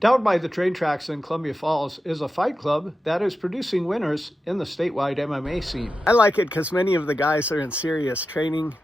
Down by the train tracks in Columbia Falls is a fight club that is producing winners in the statewide MMA scene. I like it because many of the guys are in serious training.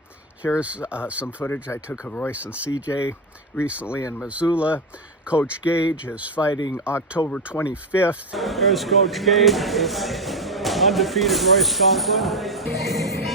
Here's some footage I took of Royce and CJ recently in Missoula. Coach Gage is fighting October 25th. Here's Coach Gage with undefeated Royce Conklin.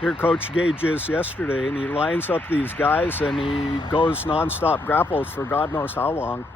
Here Coach Gage is yesterday, and he lines up these guys and he goes nonstop grapples for God knows how long.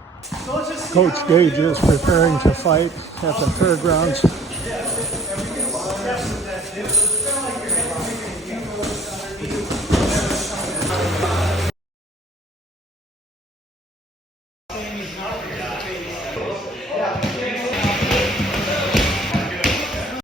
Coach Gage is preparing to fight at the fairgrounds.